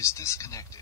is disconnected.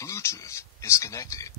Bluetooth is connected.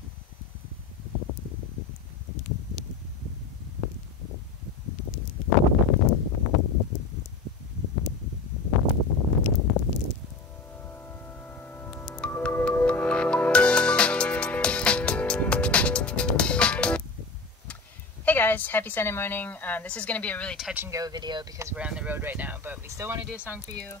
Hey guys, happy Sunday morning. This is going to be a really touch and go video because we're on the road right now, but we still want to do a song for you.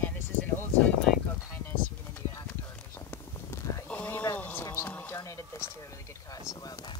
And this is an old song of mine called Kindness. We're going to do an acapella version. You can read about the description. We donated this to a really good cause a while back.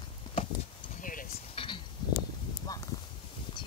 And here it is. 1, 2,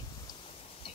3.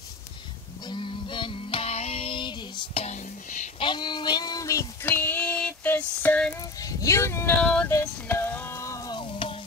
When the night is done and when we greet the sun, you know there's no one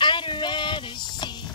I'd rather see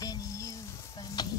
than you by me.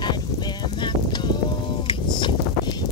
I'd wear my poet suit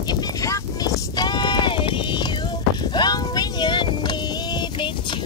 if it helped me steady you. Oh, when you need me to,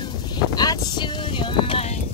I'd soothe your mind.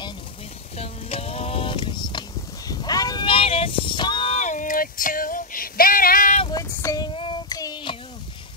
And with a lover's view, I'd write a song or two that I would sing to you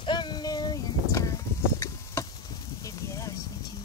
1,000,000 times if you asked me to.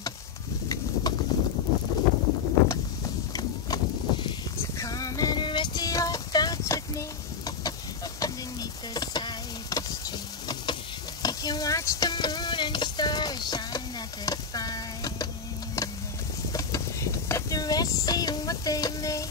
So come and rest your thoughts with me underneath the cypress tree. We can watch the moon and stars shine at their finest. Let the rest say what they may.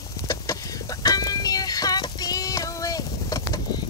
Well, I'm a mere heartbeat away,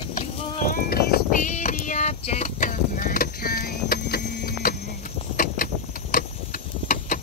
and you will always be the object of my kindness.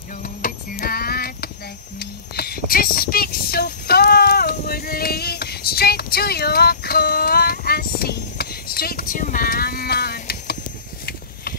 No, it's not like me to speak so forwardly. Straight to your core, I see, straight to my mark.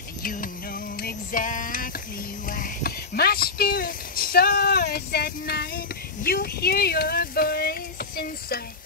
And you know exactly why my spirit soars at night. You hear your voice inside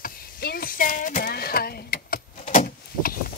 my heart,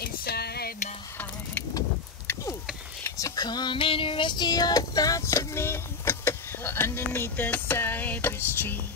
inside my heart. So come and rest your thoughts with me underneath the cypress tree.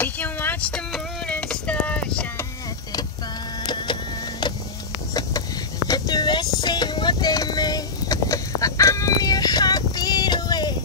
We can watch the moon and stars shine at their finest. Let the rest say what they may. I'm a mere heartbeat away,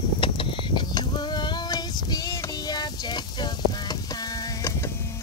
and you will always be the object of my kindness.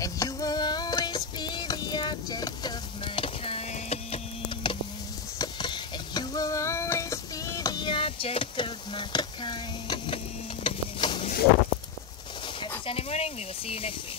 And you will always be the object of my kindness. And you will always be the object of my kindness. Happy Sunday morning. We will see you next week.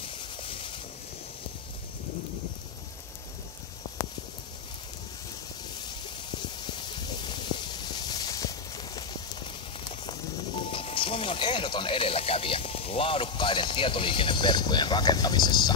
Suomi on ehdoton edelläkävijä laadukkaiden tietoliikenneverkkojen rakentamisessa.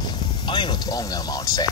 Ainut ongelma on se,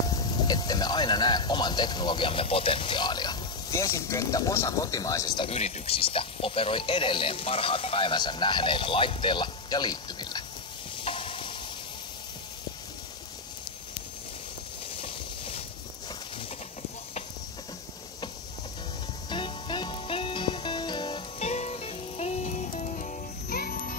ettemme aina näe oman teknologiamme potentiaalia. Tiesitkö, että osa kotimaisista yrityksistä operoi edelleen parhaat päivänsä nähneillä laitteilla ja liittymillä?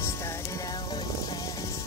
Started out with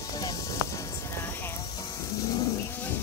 plans and blueprints in our hands. We were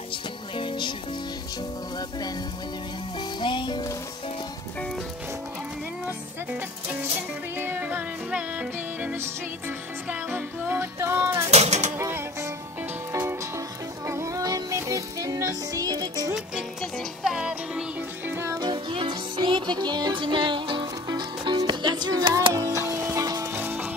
watch the glaring truth shrivel up and wither in the flames. And then we'll set the fiction free, running rampant in the streets. Sky will glow with all our lights. Oh, and maybe then I'll see the truth that doesn't bother me. Now we'll get to sleep again tonight.